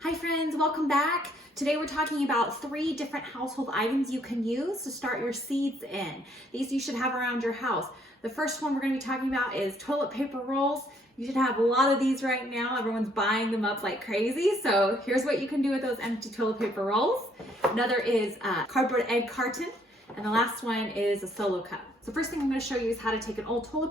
Hi friends, welcome back. Today we're talking about 3 different household items you can use to start your seeds in. These you should have around your house. The first one we're going to be talking about is toilet paper rolls. You should have a lot of these right now. Everyone's buying them up like crazy. So here's what you can do with those empty toilet paper rolls. Another is a cardboard egg carton. And the last one is a solo cup. So first thing I'm going to show you is how to take an old toilet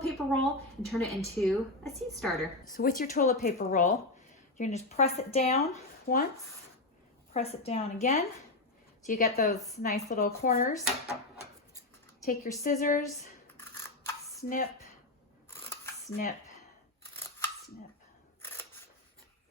paper roll and turn it into a seed starter. So with your toilet paper roll, you're going to just press it down once, press it down again, so you get those nice little corners. Take your scissors, snip, snip, snip.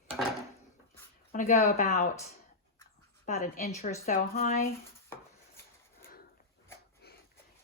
I'm gonna go about an inch or so high.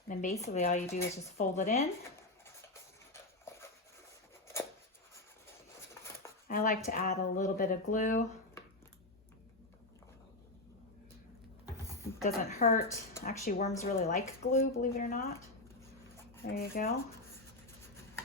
And then basically all you do is just fold it in. I like to add a little bit of glue. It doesn't hurt. Actually, worms really like glue, believe it or not. There you go.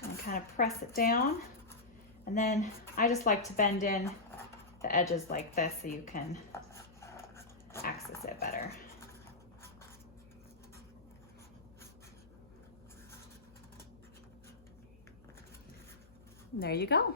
And kind of press it down. And then I just like to bend in the edges like this so you can access it better. And there you go.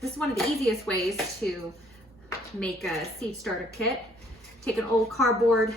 This is one of the easiest ways to make a seed starter kit. Take an old cardboard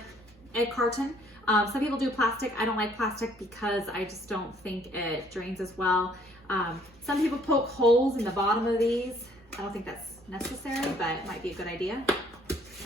egg carton. Some people do plastic. I don't like plastic because I just don't think it drains as well. Some people poke holes in the bottom of these. I don't think that's necessary, but it might be a good idea.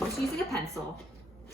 I'm just using a pencil.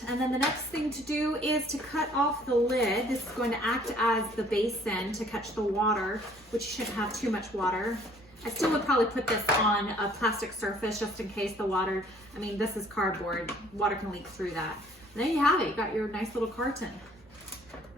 And then the next thing to do is to cut off the lid. This is going to act as the basin to catch the water, which shouldn't have too much water. I still would probably put this on a plastic surface just in case the water, I mean, this is cardboard, water can leak through that. And there you have it, you got your nice little carton.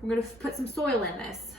I'm gonna put some soil in this.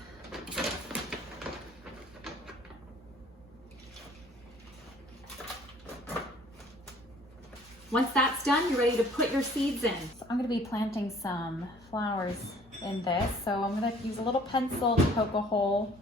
Once that's done, you're ready to put your seeds in. So I'm gonna be planting some flowers in this. So I'm gonna use a little pencil to poke a hole.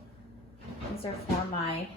These are for my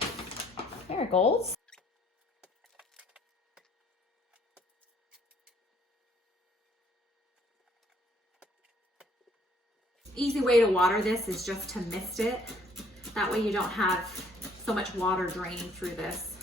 marigolds. Easy way to water this is just to mist it. That way you don't have so much water draining through this.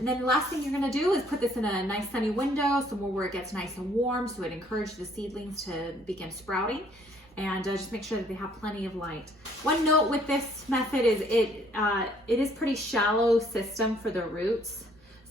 And then the last thing you're gonna do is put this in a nice sunny window, somewhere where it gets nice and warm, so it encourages the seedlings to begin sprouting. And just make sure that they have plenty of light. One note with this method is it is pretty shallow system for the roots.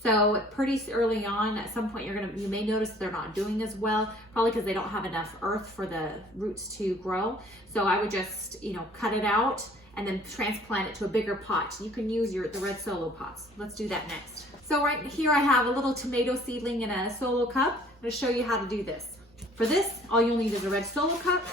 So pretty early on, at some point you may notice they're not doing as well, probably because they don't have enough earth for the roots to grow. So I would just, cut it out and then transplant it to a bigger pot. You can use the red solo pots. Let's do that next. So right here I have a little tomato seedling in a solo cup. I'm gonna show you how to do this. For this, all you'll need is a red solo cup,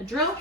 a drill,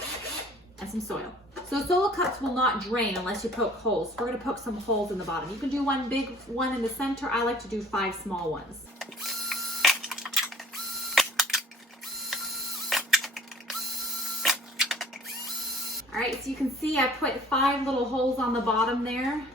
and some soil. So solo cups will not drain unless you poke holes. We're gonna poke some holes in the bottom. You can do one big one in the center. I like to do 5 small ones. All right, so you can see I put 5 little holes on the bottom there.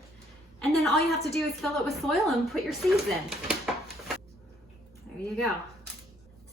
And then all you have to do is fill it with soil and put your seeds in. There you go.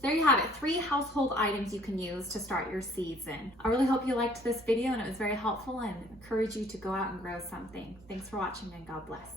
There you have it, 3 household items you can use to start your seeds in. I really hope you liked this video and it was very helpful and encourage you to go out and grow something. Thanks for watching and God bless.